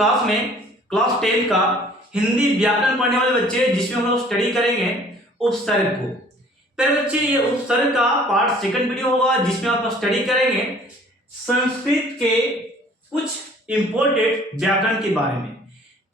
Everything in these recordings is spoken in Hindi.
क्लास में क्लास 10 का हिंदी व्याकरण पढ़ने वाले बच्चे, जिसमें हम लोग स्टडी करेंगे उपसर्ग को। फिर बच्चे ये उपसर्ग का पार्ट सेकंड वीडियो होगा, जिसमें आप स्टडी करेंगे संस्कृत के कुछ इंपॉर्टेंट व्याकरण के बारे में।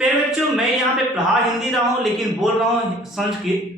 फिर बच्चों मैं यहाँ पे पढ़ा हिंदी रहा हूँ, लेकिन बोल रहा हूँ संस्कृत।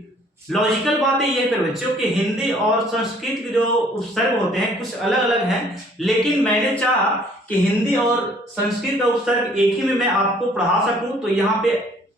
लॉजिकल बात है ये फिर बच्चों कि हिंदी और संस्कृत के जो उपसर्ग होते हैं कुछ अलग अलग हैं, लेकिन मैंने चाहा कि हिंदी और संस्कृत का उपसर्ग एक ही में मैं आपको पढ़ा सकूं, तो यहाँ पे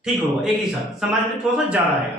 ठीक होगा, एक ही साथ समझ में थोड़ा सा ज्यादा आएगा।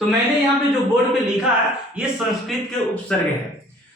तो मैंने यहाँ पे जो बोर्ड पे लिखा है ये संस्कृत के उपसर्ग है।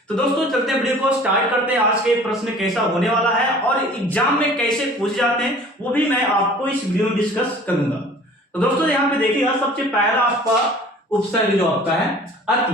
तो दोस्तों चलते हैं, वीडियो को स्टार्ट करते हैं। आज के प्रश्न कैसा होने वाला है और एग्जाम में कैसे पूछ जाते हैं वो भी मैं आपको इस वीडियो में डिस्कस करूंगा। तो दोस्तों यहाँ पे देखिएगा, सबसे पहला आपका उपसर्ग जो आपका है अति।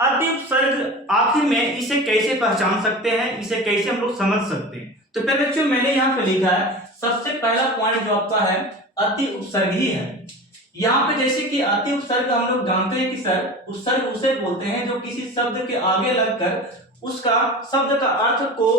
अति उपसर्ग आखिर में इसे कैसे पहचान सकते हैं, इसे कैसे हम लोग समझ सकते हैं। तो पहले बच्चों मैंने यहाँ पे लिखा है सबसे पहला पॉइंट जो आपका है अति उपसर्ग ही है। यहाँ पे जैसे कि अति उपसर्ग हम लोग जानते हैं कि सर उपसर्ग उसे बोलते हैं जो किसी शब्द के आगे लगकर उसका शब्द का अर्थ को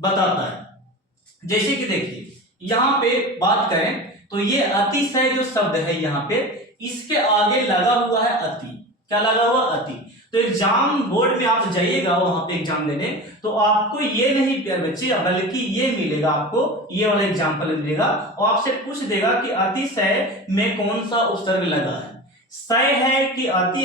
बताता है। जैसे कि देखिए यहाँ पे बात करें तो ये अतिशय जो शब्द है यहाँ पे इसके आगे लगा हुआ है अति। क्या लगा हुआ? अति। तो एग्जाम बोर्ड में आप जाइएगा वहां पे एग्जाम देने, तो आपको ये नहीं प्यार बच्चे बल्कि ये मिलेगा, आपको ये वाला एग्जाम्पल मिलेगा और आपसे पूछ देगा कि अतिशय में कौन सा उपसर्ग लगा है, सय है कि अति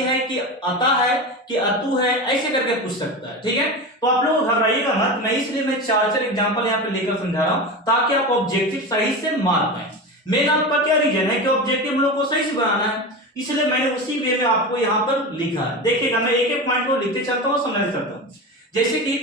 है कि अता है कि अतु है, ऐसे करके पूछ सकता है। ठीक है, तो आप लोग घबराइएगा मत, मैं इसलिए मैं चार एग्जाम्पल यहाँ पे लेकर समझा रहा हूं ताकि आप ऑब्जेक्टिव सही से मार पाए। मेन आपका क्या रीजन है कि ऑब्जेक्टिव हम लोग को सही से बनाना है, इसलिए मैंने उसी वे में आपको यहाँ पर लिखा है। देखिएगा मैं एक एक पॉइंट को लिखते चलता हूँ, समझ सकता हूँ। जैसे कि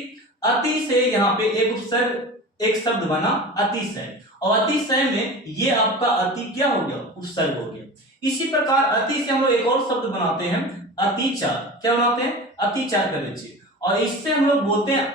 अति से यहाँ पे एक उपसर्ग एक शब्द बना अतिशय, और अतिशय में ये आपका अति क्या हो गया? उपसर्ग हो गया। इसी प्रकार अति से हम लोग एक और शब्द बनाते हैं अतिचार। क्या बनाते हैं? अतिचार कर लीजिए, और इससे हम लोग बोलते हैं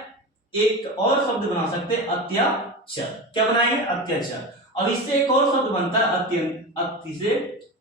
एक और शब्द बना सकते हैं अत्याचार। क्या बनाएंगे? अत्याचार। अब इससे एक और शब्द बनता है अत्यंत, अति से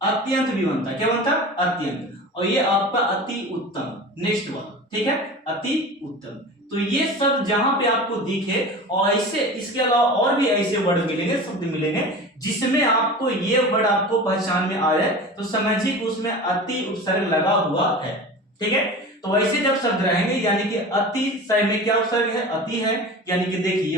अत्यंत भी बनता है। क्या बनता है? अत्यंत। और ये आपका अति उत्तम नेक्स्ट वाला, ठीक है, अति उत्तम। तो ये शब्द जहां पे आपको दिखे और ऐसे इसके अलावा और भी ऐसे वर्ड मिलेंगे, शब्द मिलेंगे जिसमें आपको ये वर्ड आपको पहचान में आ जाए तो समझिए कि उसमें अति उपसर्ग लगा हुआ है। ठीक है, तो ऐसे जब शब्द रहेंगे यानी कि अतिशय में क्या उपसर्ग है? अति है, यानी कि देखिए ये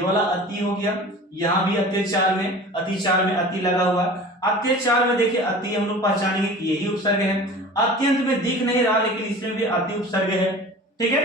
वाला अति हो गया, यहाँ भी अत्याचार में अति लगा हुआ। अत्याचार में देखिए अति हम लोग पहचानेंगे कि यही उपसर्ग है। अत्यंत में दिख नहीं रहा लेकिन इसमें भी अति उपसर्ग है। ठीक है,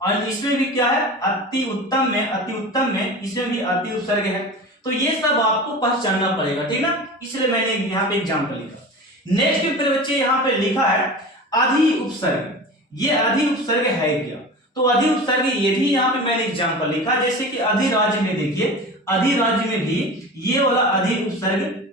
और इसमें भी क्या है? अति उत्तम में इसमें भी अति उपसर्ग है। तो ये सब आपको पहचानना पड़ेगा, ठीक ना, इसलिए मैंने यहाँ पे एग्जाम्पल लिखा। नेक्स्ट पे बच्चे यहाँ पे लिखा है अधि उपसर्ग। ये अधि उपसर्ग है क्या? तो अधि उपसर्ग ये भी यहाँ पे मैंने एग्जाम्पल लिखा। जैसे कि अधिराज्य में देखिए, अधिराज्य में भी ये वाला अधि उपसर्ग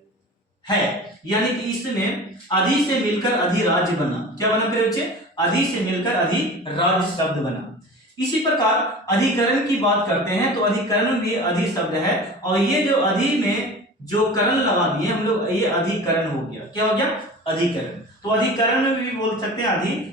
है, यानी कि इसमें अधि से मिलकर अधिराज्य बना। क्या बना फिर बच्चे? अधि से मिलकर अधिराज्य शब्द बना। इसी प्रकार अधिकरण की बात करते हैं तो अधिकरण भी अधि शब्द है, और ये जो अधि में जो करण लगा दिए हम लोग, ये अधिकरण हो गया। क्या हो गया? अधिकरण। तो अधिकरण में भी बोल सकते हैं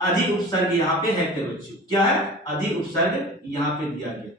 अधि उपसर्ग यहाँ पे है फिर बच्चों। क्या है? अधि उपसर्ग यहाँ पे दिया गया।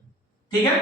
ठीक है,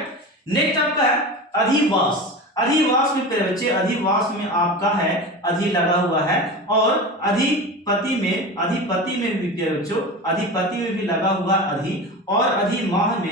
नेक्स्ट आपका है अधिवास। अधिवास में फिर बच्चे अधिवास में आपका है अधि लगा हुआ है, और अधिपति में भी फिर बच्चों अधिपति में भी लगा हुआ अधि, और अधिमास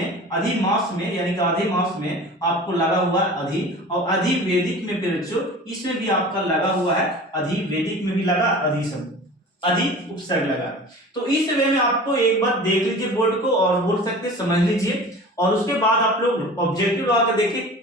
में यानी कि अधिमास में आपको लगा हुआ अधि, और अधिवेदिक में फिर बच्चों इसमें भी आपका लगा हुआ है अधिवेदिक में भी लगा अधि शब्द, अधि उपसर्ग लगा। तो इस वे में आपको एक बार देख लीजिए बोर्ड को और बोल सकते समझ लीजिए, और उसके बाद आप लोग ऑब्जेक्टिव लगा कर देखिए,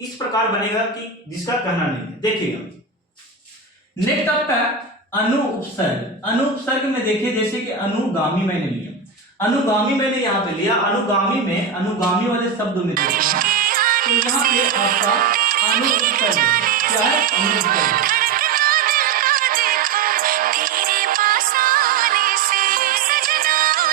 इस प्रकार बनेगा कि जिसका कहना नहीं है। देखिएगा नेक्स्ट आपका अनु उपसर्ग। अनु उपसर्ग में देखिए जैसे कि अनुगामी मैंने लिया, अनुगामी मैंने यहाँ पे लिया, अनुगामी में अनुगामी वाले शब्दों में देखिए तो यहाँ पे आपका अनु उपसर्ग क्या है? अनु उपसर्ग।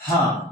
हाँ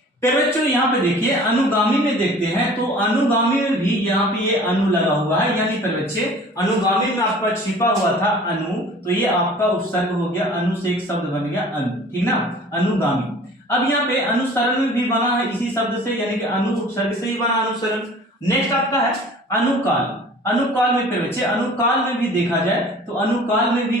फिर बच्चों यहाँ पे देखिए अनुगामी में देखते हैं तो अनुगामी में भी यहाँ पे ये अनु लगा हुआ है, यानी फिर बच्चे अनुगामी में आपका छिपा हुआ था अनु, तो ये आपका उपसर्ग हो गया, अनु से एक शब्द बन गया अनु। ठीक ना, अनुगामी। अब यहाँ पे अनुसरण में भी बना है इसी शब्द से, यानी कि अनु उपसर्ग से ही बना अनुसरण। नेक्स्ट आपका है अनुकाल। अनुकाल में फिर बच्चे अनुकाल में भी देखा जाए तो अनुकाल में भी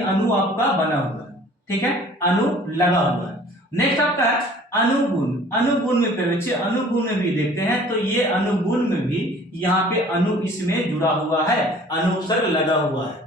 अनु आपका बना हुआ है, ठीक है, अनु लगा हुआ है। नेक्स्ट आपका है अनुगुण। अनुगुण में फिर बच्चे अनुगुण में भी देखते हैं तो ये अनुगुण में भी यहाँ पे अनु इसमें जुड़ा हुआ है, अनुपसर्ग लगा हुआ है।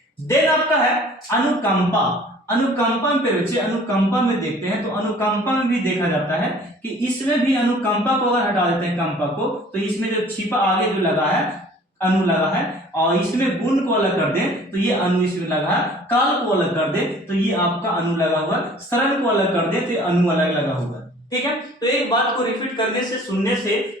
देन आपका है अनुकंपा। अनुकंपा में फिर बच्चे अनुकंपा में देखते हैं तो अनुकंपा में भी देखा जाता है कि इसमें भी अनुकंपा को अगर हटा देते हैं कंपा को तो इसमें जो छिपा आगे जो लगा है अनु लगा है, और इसमें गुण को अलग कर दें तो ये अनु इसमें लगा है, काल को अलग कर दे तो ये आपका अनु लगा हुआ है, शरण को अलग कर दे तो अनु अलग लगा हुआ है, ठीक है। तो एक बात को रिपीट करने से सुनने से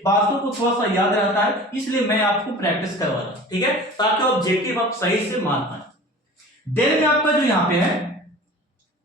बातों को थोड़ा सा याद रहता है, इसलिए मैं आपको प्रैक्टिस करवा रहा हूं, ठीक है, ताकि ऑब्जेक्टिव आप सही से मान पाए। देन में आपका जो यहाँ पे है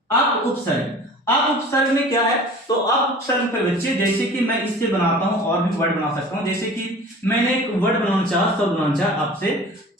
अप उपसर्ग। अप उपसर्ग में क्या है तो अप उपसर्ग पे बच्चे जैसे कि मैं इससे बनाता हूं और भी वर्ड बना सकता हूं, जैसे कि मैंने एक वर्ड बनाना चाहा, शब्द बनाना चाहा आपसे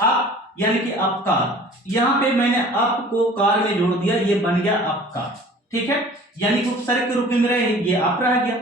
अप यानी कि अपकार। यहां पे मैंने अप को कार में जोड़ दिया, ये बन गया अपकार, ठीक है, यानी कि उपसर्ग के रूप में मेरा ये अप रह गया।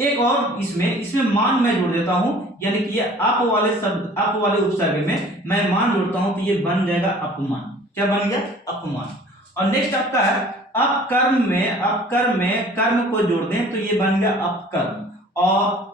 एक और इसमें मान मैं जोड़ देता हूं, यानी कि ये अप वाले शब्द अप वाले उपसर्ग में मैं मान जोड़ता हूं तो ये बन जाएगा अपमान। क्या बन गया? अपमान। और नेक्स्ट आपका है अपकर्म में कर्म को जोड़ दें तो ये बन गया अपकर्म। और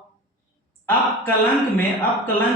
अपकलंक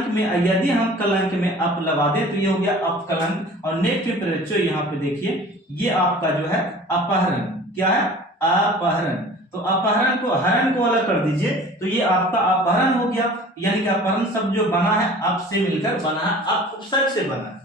में यदि हम कलंक में अप लगा दें तो ये हो गया अपकलंक। और नेक्स्ट बच्चों यहाँ पे देखिए ये आपका जो है अपहरण। क्या है? अपहरण। तो अपहरण को हरण को अलग कर दीजिए तो ये आपका अपहरण हो गया, यानी कि अपहरण शब्द जो बना है अप से मिलकर बना है, अप उपसर्ग से बना है।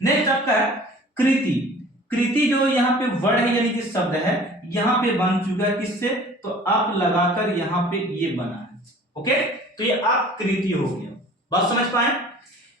नेक्स्ट आपका है कृति। कृति जो यहाँ पे वर्ड है यानी कि शब्द है, यहाँ पे बन चुका है किससे? तो अप लगाकर यहाँ पे ये बना है, ओके, तो ये आप कृति हो गया। बात समझ पाए?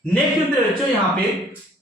नेक्स्ट बच्चों यहाँ पे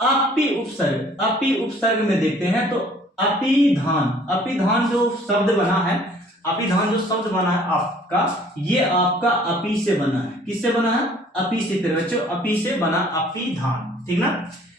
अपी उपसर्ग। अपी उपसर्ग में देखते हैं तो अपिधान। अपिधान जो शब्द बना है, अपिधान जो शब्द बना है आपका, ये आपका अपी से बना है। किससे बना है? अपी से। फिर बच्चों अपी से बना अपिधान, ठीक ना।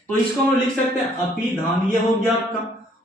तो इसको हम लिख सकते हैं अपिधान, ये हो गया आपका।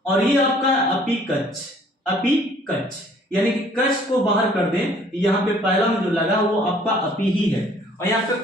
और ये आपका है अपिकच्छ। अपिकच्छ यानी कि कच्छ को बाहर कर दें, यहाँ पे पहला में जो लगा वो आपका अपी ही है। और यहाँ पे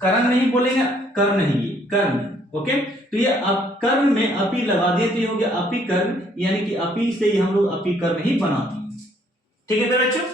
कर्ण नहीं बोलेंगे, कर्ण ही, कर्ण, ओके। तो ये कर्म में अपी लगा दिए तो ये हो गया अपिकर्ण, यानी कि अपी से ही हम लोग अपिकर्ण ही बनाते हैं, ठीक है बच्चों।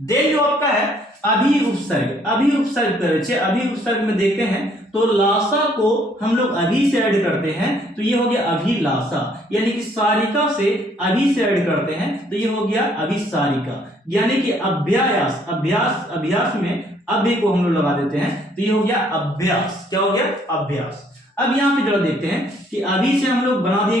देन जो आपका है अभी उपसर्ग। अभी उपसर्ग बच्चे अभी उपसर्ग में देखते हैं तो लासा को हम लोग अभी से ऐड करते हैं तो ये हो गया अभिलाषा, यानी कि सारिका से अभी से ऐड करते हैं तो ये हो गया अभिसारिका, यानी कि अभ्यास। अभ्यास में अभी को हम लोग लगा देते हैं तो ये हो गया अभ्यास। क्या हो गया? अभ्यास। अब यहाँ पे जरा देखते हैं कि अभी से हम लोग बना दिए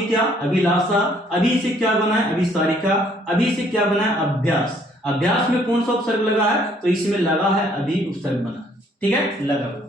क्या? अभिलाषा। अभी से क्या बना है? अभिसारिका। अभी से क्या बना है? अभ्यास। अभ्यास में कौन सा उपसर्ग लगा है? तो इसमें लगा है अभी उपसर्ग बना, ठीक है, लगा हुआ।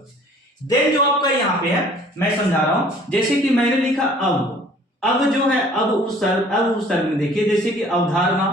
देन जो आपका यहाँ पे है मैं समझा रहा हूं, जैसे कि मैंने लिखा अब जो है अब उपसर्ग में देखिए, जैसे कि अवधारणा,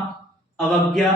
अवज्ञा,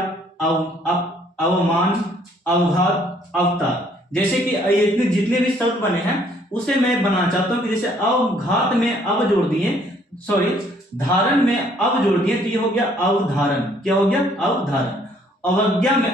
अवमान, अवघात, अवतार, जैसे कि इतने जितने भी शब्द बने हैं उसे मैं बनाना चाहता हूं कि जैसे अवघात में अब जोड़ दिए, सॉरी धारण में अब जोड़ दिए तो ये हो गया अवधारण। क्या हो गया? अवधारण। अवज्ञा में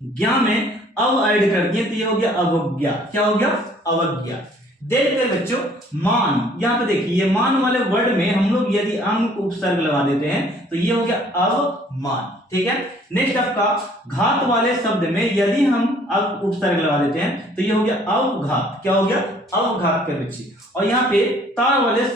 ज्ञा में अब ऐड कर दिए तो ये हो गया अवज्ञा। क्या हो गया? अवज्ञा। देन पे बच्चों मान, यहाँ पे देखिए मान वाले वर्ड में हम लोग यदि अंग को उपसर्ग लगा देते हैं तो ये हो गया अवमान, ठीक है। नेक्स्ट आपका घात वाले शब्द में यदि हम अब उपसर्ग लगा देते हैं तो ये हो गया अवघात। क्या हो गया? अवघात के बच्चे। और यहाँ पे तार वाले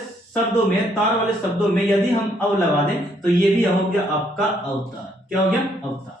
शब्दों में यदि हम अब लगा दें तो ये भी हो गया आपका अवतार। क्या हो गया? अवतार।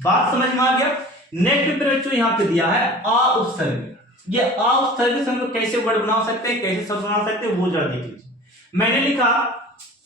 बात समझ में आ गया? नेक्स्ट बच्चों यहाँ पे दिया है अ उपसर्ग। ये अ उपसर्ग से हम लोग कैसे वर्ड बना सकते हैं, कैसे शब्द बना सकते हैं वो जरा देख लीजिए। मैंने लिखा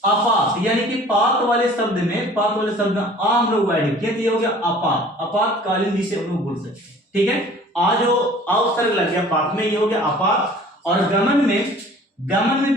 अपात, यानी कि पात वाले शब्द में आ हम लोग ऐड किए तो ये हो गया अपात। आपातकालीन जिसे हम लोग बोल सकते हैं, ठीक है। आ जो अ उपसर्ग लग गया पात में, ये हो गया अपात। और गमन में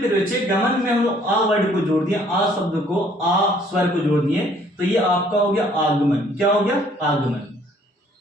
फिर बच्चे गमन में हम लोग आ वर्ड को जोड़ दिया, आ शब्द को, आ स्वर को जोड़ दिए तो ये आपका हो गया आगमन। क्या हो गया? आगमन।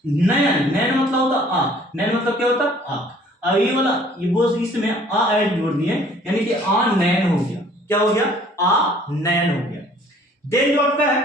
नयन मतलब होता आंख। नयन मतलब क्या होता? आंख। अब ये वाला वो इसमें आ ऐड जोड़ दिए यानी कि आ नयन हो गया। क्या हो गया? आ नयन हो गया। देन जो आपका है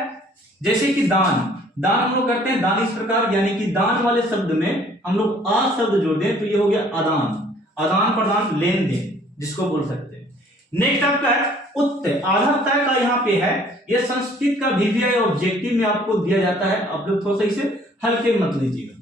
जैसे कि दान, दान हम लोग करते हैं दान इस प्रकार, यानी कि दान वाले शब्द में हम लोग आ शब्द जोड़ दें तो ये हो गया आदान, आदान प्रदान लेन देन जिसको बोल सकते हैं। नेक्स्ट आपका है उत्तर, आधा तय का यहाँ पे है, ये संस्कृत का वीवीआई ऑब्जेक्टिव में आपको दिया जाता है, आप लोग थोड़ा सा इसे हल्के मत लीजिएगा।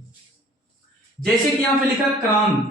जैसे कि यहाँ पे लिखा क्रांत,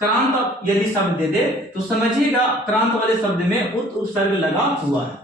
क्रांत आप यदि शब्द दे दे तो समझिएगा क्रांत वाले शब्द में उत उपसर्ग लगा हुआ है,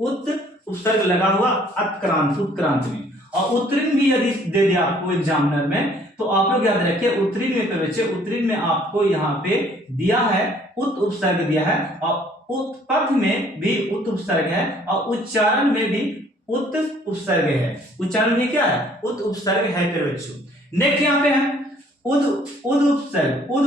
उत उपसर्ग लगा हुआ उत्क्रांत, उत्क्रांत में। और उत्तीर्ण भी यदि दे दे आपको एग्जामिनर में तो आप लोग याद रखिए उत्तीर्ण में बच्चे, उत्तीर्ण में आपको यहाँ पे दिया है उत उपसर्ग दिया है, और उत्पथ में भी उत उपसर्ग है, और उच्चारण में भी उत उपसर्ग है, उच्चारण में क्या है उत उपसर्ग है फिर बच्चों। नेक्स्ट यहाँ पे है उद, उद उपसर्ग, उद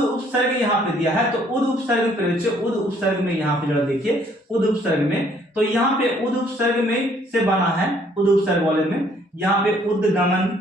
उपसर्ग यहाँ पे दिया है, तो उद उपसर्ग पे बच्चे, उद उपसर्ग में यहाँ पे जरा देखिए उद उपसर्ग में, तो यहाँ पे उद उपसर्ग में से बना है, उद उपसर्ग वाले में यहाँ पे उद्गमन,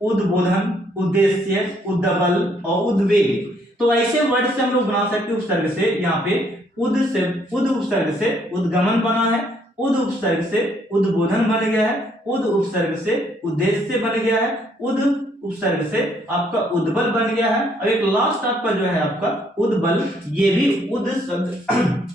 उद्बोधन, उद्देश्य, उद्दबल और उद्वेग, तो ऐसे वर्ड से हम लोग बना सकते हैं उपसर्ग से। यहाँ पे उद से, उद उपसर्ग से उद्गमन बना है, उद उपसर्ग से उद्बोधन बन गया है, उद उपसर्ग से उद्देश्य बन गया है, उद उपसर्ग से आपका उद्बल बन गया है, और एक लास्ट आपका जो है आपका उद्बल, ये भी उद शब्द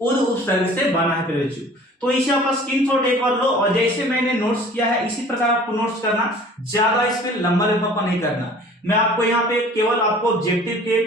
उद उपसर्ग से बना है फिर बच्चों। तो इसे आप स्क्रीनशॉट एक बार लो, और जैसे मैंने नोट्स किया है इसी प्रकार आपको नोट्स करना, ज्यादा इसमें लंबा लंबा नहीं करना। मैं आपको यहाँ पे केवल आपको ऑब्जेक्टिव के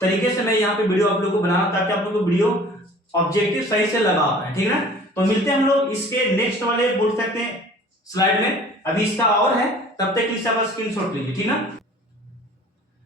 तरीके से मैं यहाँ पे वीडियो आप लोगों को बनाना, ताकि आप लोग को वीडियो ऑब्जेक्टिव सही से लगा पाए, ठीक है। तो मिलते हैं हम लोग इसके नेक्स्ट वाले बोल सकते हैं स्लाइड में, अभी इसका और है, तब तक इसे आप स्क्रीनशॉट लीजिए, ठीक है।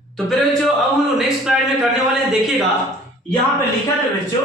तो फिर बच्चों अब हम लोग नेक्स्ट स्लाइड में करने वाले हैं, देखिएगा यहाँ पे लिखा है बच्चों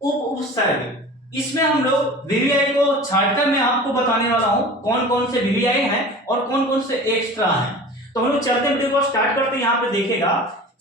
उप उपसर्ग। इसमें हम लोग वीवीआई को छाटकर मैं आपको बताने वाला हूं कौन कौन से वीवीआई हैं और कौन कौन से एक्स्ट्रा हैं। तो हम लोग चलते वीडियो को स्टार्ट करते हैं। यहाँ पे देखिएगा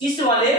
इस वाले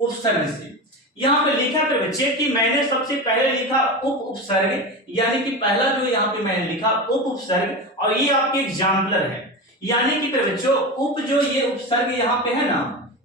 उपसर्ग से यहाँ पे लिखा है बच्चे कि मैंने सबसे पहले लिखा उप उपसर्ग, यानी कि पहला जो यहाँ पे मैंने लिखा उप उपसर्ग, और ये आपके एग्जाम्पलर है, यानी कि बच्चों उप जो ये उपसर्ग यहाँ पे है ना,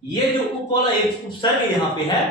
ये जो उप वाला एक उपसर्ग यहाँ पे है,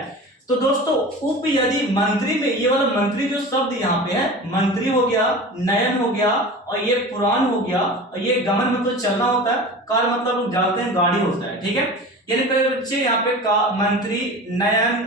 तो दोस्तों उप यदि मंत्री में, ये वाला मंत्री जो शब्द यहाँ पे है, मंत्री हो गया, नयन हो गया, और ये पुराण हो गया, और ये गमन मतलब चलना होता है, कार मतलब लोग जानते हैं गाड़ी होता है, ठीक है। यानी पहले बच्चे यहाँ पे का मंत्री, नयन,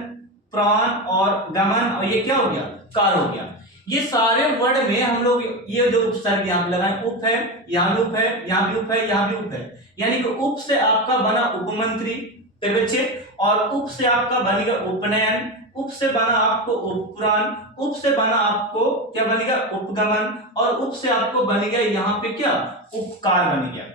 प्राण और गमन, और ये क्या हो गया कार हो गया। ये सारे वर्ड में हम लोग ये जो उपसर्ग यहाँ पे लगाए, उप है, यहाँ भी उप है, यहाँ भी उप है, यहाँ भी उप है, यानी कि उप से आपका बना उपमंत्री बच्चे, और उप से आपका बनेगा उपनयन, उप से बना आपको उपपुराण, उप से बना आपको क्या बनेगा उपगमन, और उप से आपको बनेगा यहाँ पे क्या उपकार बन गया।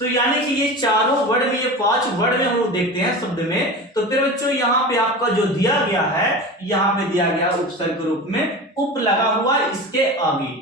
तो यानी कि ये चारों वर्ड में, ये 5 वर्ड में हम लोग देखते हैं शब्द में। तो फिर बच्चों यहाँ पे आपका जो दिया गया है, यहाँ पे दिया गया उपसर्ग के रूप में उप लगा हुआ इसके आगे,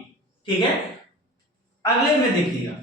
ठीक है। अगले में देखिएगा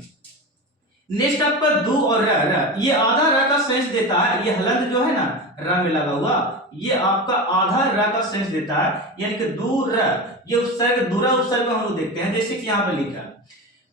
नेक्स्ट आपका दू और र, ये आधा र का सेंस देता है, ये हलंत जो है ना र में लगा हुआ, ये आपका आधा र का सेंस देता है, यानी कि दू र, ये उपसर्ग दूरा उपसर्ग में हम लोग देखते हैं। जैसे कि यहाँ पे लिखा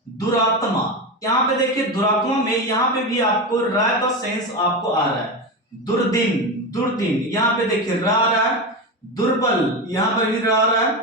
दुरात्मा, यहाँ पे देखिए दुरात्मा में यहाँ पे भी आपको र का सेंस आपको आ रहा है। दुर्दिन, दुर्दिन यहाँ पे देखिए र आ रहा है, दुर्बल यहाँ पर भी र आ रहा है,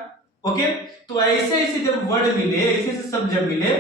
ओके। तो ऐसे ऐसे जब वर्ड मिले, ऐसे ऐसे शब्द जब मिले,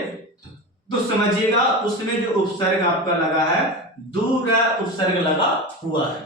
तो समझिएगा उसमें जो उपसर्ग आपका लगा है दूर उपसर्ग लगा हुआ है।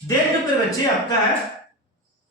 देख जो बच्चे आपका है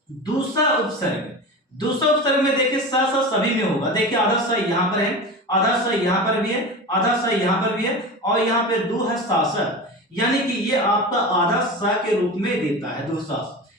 दूसरा उपसर्ग, दूसरा उपसर्ग में देखिए सा सा सभी में होगा। देखिए आधा सा यहाँ पर है, आधा सा यहाँ पर भी है, आधा सा यहाँ पर भी है, और यहाँ पे दू है सा सा, यानी कि ये आपका आधा सा के रूप में देता है दूसरा।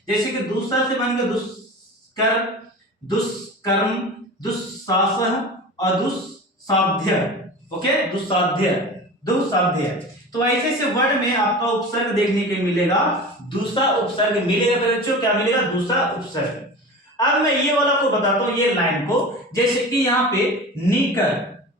जैसे कि दूसरा से बन गया दुष्कर, दुष्कर्म, दुस्साहस और दुस्साध्य, ओके, दुस्साध्य, दुस्साध्य। तो ऐसे ऐसे वर्ड में आपका उपसर्ग देखने को मिलेगा, दूसरा उपसर्ग मिलेगा बच्चों, क्या मिलेगा दूसरा उपसर्ग। अब मैं ये वाला को बताता हूं, ये लाइन को, जैसे कि यहाँ पे नीकर,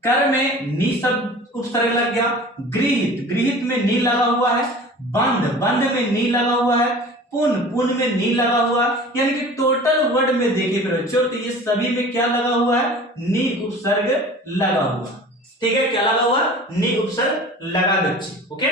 कर में नी शब्द उपसर्ग लग गया, गृहित, गृहित में नी लगा हुआ है, बंध, बंध में नी लगा हुआ है, पुन, पुन में नी लगा हुआ है, यानी कि टोटल वर्ड में देखिए बच्चों तो ये सभी में क्या लगा हुआ है, नी उपसर्ग लगा हुआ है, ठीक है। क्या लगा हुआ, नी उपसर्ग लगा बच्चे, ओके।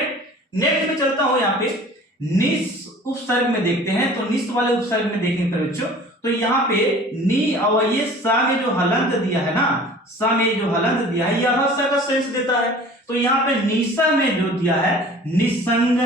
नेक्स्ट में चलता हूं, यहाँ पे निस उपसर्ग में देखते हैं। तो निस वाले उपसर्ग में देखेंगे बच्चों, तो यहाँ पे नी और ये सा में जो हलंत दिया है ना, सा में जो हलंत दिया है, यह स का सेंस देता है। तो यहाँ पे निशा में जो दिया है निसंग,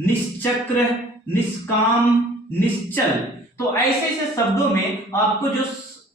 निश्चक्र, निष्काम, निश्चल, तो ऐसे ऐसे शब्दों में आपको जो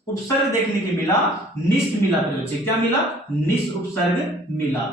उपसर्ग देखने के मिला, निष्ठ मिला। क्या मिला? निष्ठ उपसर्ग मिला,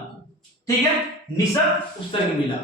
ठीक है, निषद उपसर्ग मिला।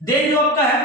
देन जो आपका है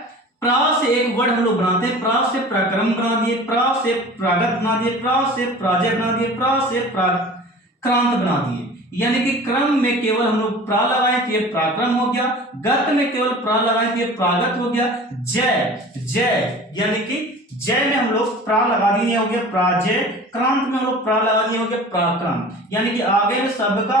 प्रा से एक वर्ड हम लोग बनाते हैं, प्रा से प्रक्रम बना दिए, प्रा से प्रागत बना दिए, प्रा से प्राजय बना दिए, प्रा से प्राक्रांत बना दिए। यानी कि क्रम में केवल हम लोग प्रा लगाए तो ये प्राक्रम हो गया, गत में केवल प्रा लगाए तो ये प्रागत हो गया, जय जय यानी कि जय में हम लोग प्रा लगा दिए हो गया प्राजय, क्रांत में हम लोग प्रा लगा दिए हो गया प्राक्रांत। यानी कि आगे में सबका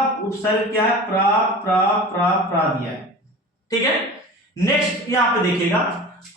उपसर्ग क्या है? प्रा प्रा प्रा प्रा दिया है, ठीक है। नेक्स्ट यहाँ पे देखिएगा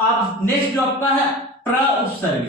आप, नेक्स्ट जो आपका है प्रा उपसर्ग,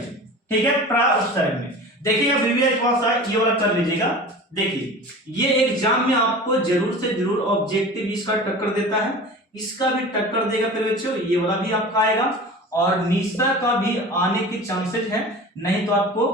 ठीक है। प्रा उपसर्ग में देखिएगा प्रीवियस क्लास ये वाला कर लीजिएगा। देखिए ये एग्जाम में आपको जरूर से जरूर ऑब्जेक्टिव इसका टक्कर देता है, इसका भी टक्कर देगा फिर बच्चों, ये वाला भी आपका आएगा और निशा का भी आने की चांसेस है। नहीं तो आपको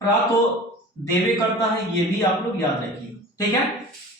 प्रा तो देवे करता है, ये भी आप लोग याद रखिए, ठीक है।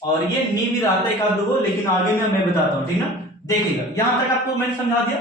और ये नी भी रहता है एक आध दो, लेकिन आगे में मैं बताता हूं, ठीक ना। देखिएगा यहां तक आपको मैंने समझा दिया।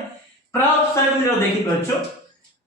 प्रा उपसर्ग में देखिए बच्चों,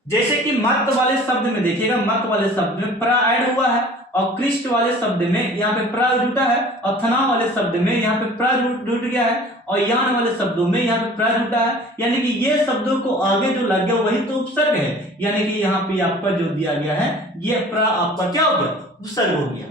जैसे कि मत वाले शब्द में देखिएगा, मत वाले शब्द में प्रा ऐड हुआ है और कृष्ट वाले शब्द में यहाँ पे प्रा जुटा है और थना वाले शब्द में यहाँ पे प्रा जुट गया है और यान वाले शब्दों में यहाँ पे प्रा जुटा है। यानी कि ये शब्दों को आगे जो लग गया वही तो उपसर्ग है। यानी कि यहाँ पे आपका जो दिया गया है ये प्रा आपका क्या हो गया? उपसर्ग हो गया।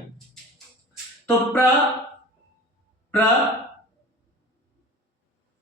तो प्रा प्रा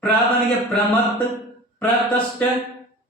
प्रा बन गया प्रमत्त, प्रकष्ट,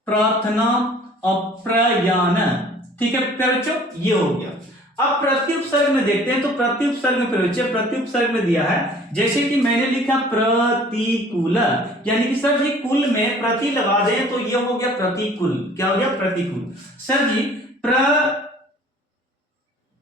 प्रार्थना और प्रयान, ठीक है बच्चों, ये हो गया। अब प्रति उपसर्ग में देखते हैं, तो प्रति उपसर्ग में प्रति उपसर्ग में दिया है, जैसे कि मैंने लिखा प्रतिकूल, यानी कि सर जी कुल में प्रति लगा दें तो ये हो गया प्रतिकूल। क्या हो गया? प्रतिकूल। सर जी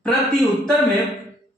प्रति उत्तर में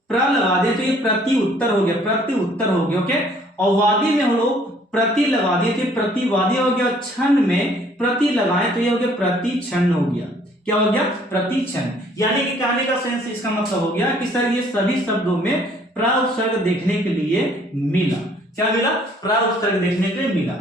प्र लगा दें तो ये प्रति उत्तर हो गया, प्रति उत्तर हो गया, ओके। और वादी में हम लोग प्रति लगा दिए तो प्रतिवादी हो गया, क्षण में प्रति लगाएं तो ये हो गया प्रति क्षण हो गया। क्या हो गया? प्रति क्षण। यानी कि कहने का सेंस इसका मतलब हो गया कि सर ये सभी शब्दों में प्रा उपसर्ग देखने के लिए मिला। क्या मिला? प्रा उपसर्ग देखने के लिए मिला।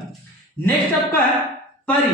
नेक्स्ट आपका है परि।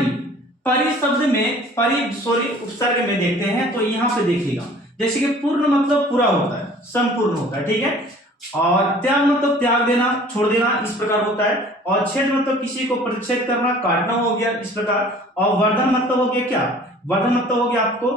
परि शब्द में उपसर्ग में देखते हैं तो यहां पे देखिएगा, जैसे कि पूर्ण मतलब पूरा होता है, संपूर्ण होता है, ठीक है। और त्याग मतलब त्याग देना, छोड़ देना, इस प्रकार होता है। और छेद मतलब किसी को परिच्छेद करना, काटना हो गया, इस प्रकार। और वर्धन मतलब हो गया क्या? वर्धन मतलब हो गया आपको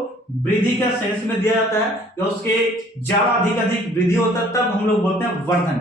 वृद्धि का सेंस में दिया जाता है, या उसके ज्यादा अधिक वृद्धि होता है तब हम लोग बोलते हैं वर्धन,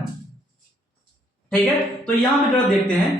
ठीक है। तो यहां पे जरा देखते हैं,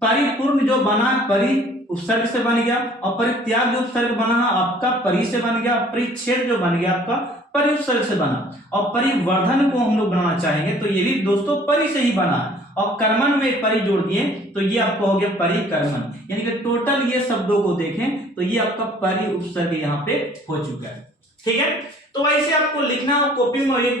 परिपूर्ण जो बना परि उपसर्ग से बन गया, और परित्याग जो उपसर्ग बना आपका परि से बन गया, परिच्छेद जो बन गया आपका परि उपसर्ग से बना। और परिवर्धन को हम लोग बनाना चाहेंगे तो ये भी दोस्तों परि से ही बना है, और कर्मन में परि जोड़ दिए तो ये आपका हो गया परिकर्मन। यानी कि टोटल ये शब्दों को देखें तो ये आपका परि उपसर्ग यहाँ पे हो चुका है, ठीक है। तो वैसे आपको लिखना कॉपी में एक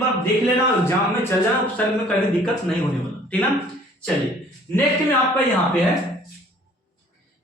बार देख लेना, एग्जाम में चल जाना, उपसर्ग में कभी दिक्कत नहीं होने वाला, ठीक ना। चलिए नेक्स्ट में आपका यहाँ पे है,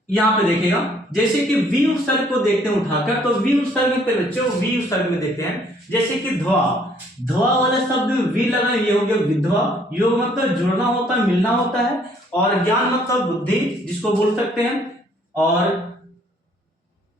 यहां पे देखिएगा जैसे कि वी उपसर्ग को देखते हैं उठाकर, तो वी उपसर्ग पे बच्चों वी उपसर्ग में देखते हैं, जैसे कि ध्वा, ध्वा वाले शब्द में वी लगा, ये हो गया विधवा। योग मतलब जुड़ना होता है, मिलना होता है। और ज्ञान मतलब बुद्धि जिसको बोल सकते हैं। और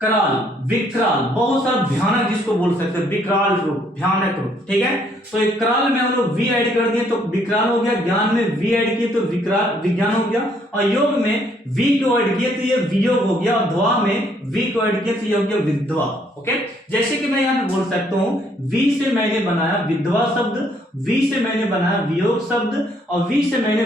कराल, विकराल, बहुत सारा भयानक जिसको बोल सकते हैं, विकराल रूप, भयानक रूप, ठीक है। तो एक कराल में हम लोग वी ऐड कर दिए तो विकराल हो गया, ज्ञान में वी ऐड किए तो विकराल विज्ञान हो गया, और योग में वी को ऐड किए तो ये वियोग हो गया, और ध्वा में वी को ऐड किए तो ये हो गया विधवा, ओके। जैसे कि मैं यहाँ पे बोल सकता हूँ, वी से मैंने बनाया विधवा शब्द, वी से मैंने बनाया वियोग शब्द, और वी से मैंने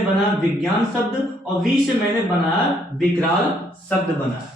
बनाया विज्ञान शब्द, और वी से मैंने बनाया विकराल शब्द बनाया,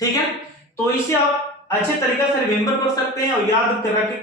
ठीक है। तो इसे आप अच्छे तरीके से रिमेंबर कर सकते हैं और याद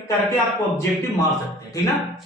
करके आपको ऑब्जेक्टिव मार सकते हैं, ठीक ना।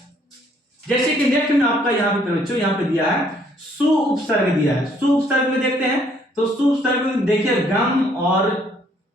जैसे कि नेक्स्ट में आपका यहाँ पे बच्चों यहाँ पे दिया है सु उपसर्ग दिया है। सु उपसर्ग में देखते हैं तो सु उपसर्ग में देखिए गम और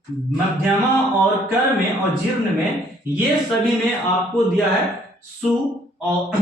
मध्यमा और कर में और जीर्ण में, ये सभी में आपको दिया है सु और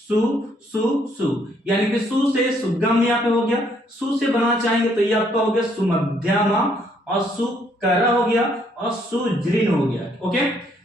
सु सु सु, यानी कि सु से सुगम यहाँ पे हो गया। सु से बनाना चाहेंगे तो ये आपका हो गया सुमध्यमा, और सुकर हो गया, और सुजृन हो गया, ओके।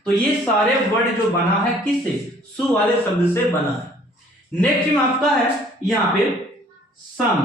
तो ये सारे वर्ड जो बना है किससे, सु वाले शब्द से बना है। नेक्स्ट में आपका है यहाँ पे सम,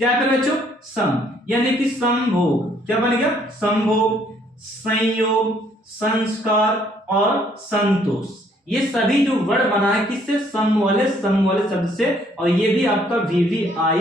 क्या है बच्चों, सम, यानी कि संभोग, क्या बन गया, संभोग, संयोग, संस्कार और संतोष। ये सभी जो वर्ड बना है किससे, सम वाले शब्द से, और ये भी आपका VVI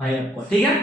है आपको, ठीक है।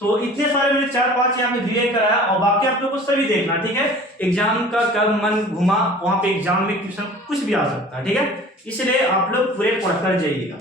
तो इतने सारे मैंने 4-5 यहाँ पे VVI कराया, और बाकी आप लोग को सभी देखना, ठीक है। एग्जाम का कब मन घुमा, वहां पे एग्जाम में क्वेश्चन कुछ भी आ सकता है, ठीक है, इसलिए आप लोग पूरे पढ़कर जाइएगा।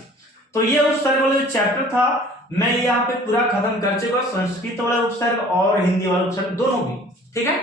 तो ये उपसर्ग वाला जो चैप्टर था मैं यहाँ पे पूरा खत्म कर चुका, संस्कृत वाला उपसर्ग और हिंदी वाला उपसर्ग दोनों भी, ठीक है।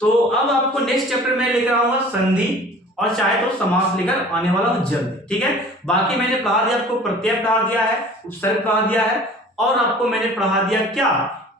तो अब आपको नेक्स्ट चैप्टर में लेकर आऊंगा संधि, और चाहे तो समास लेकर आने वाला हूं जल्द, ठीक है। बाकी मैंने पढ़ा दिया आपको, प्रत्यय पढ़ा दिया है, उपसर्ग पढ़ा दिया है, और आपको मैंने पढ़ा दिया क्या,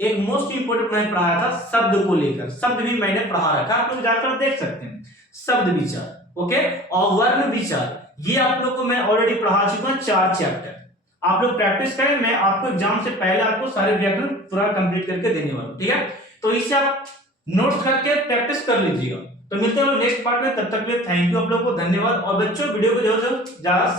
एक मोस्ट इंपोर्टेंट मैंने पढ़ाया था शब्द को लेकर, शब्द भी मैंने पढ़ा रखा, आप लोग जाकर देख सकते हैं, शब्द विचार, ओके, और वर्ण विचार, ये आप लोग को मैं ऑलरेडी पढ़ा चुका हूं 4 चैप्टर। आप लोग प्रैक्टिस करें, मैं आपको एग्जाम से पहले आपको सारे व्याकरण पूरा कंप्लीट करके देने वाला हूं, ठीक है। तो इससे आप नोट्स करके प्रैक्टिस कर लीजिएगा। तो मिलते हैं नेक्स्ट पार्ट में, तब तक के लिए थैंक यू आप लोगों को, धन्यवाद। और बच्चों वीडियो को जो ज्यादा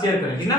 शेयर करें, ठीक ना।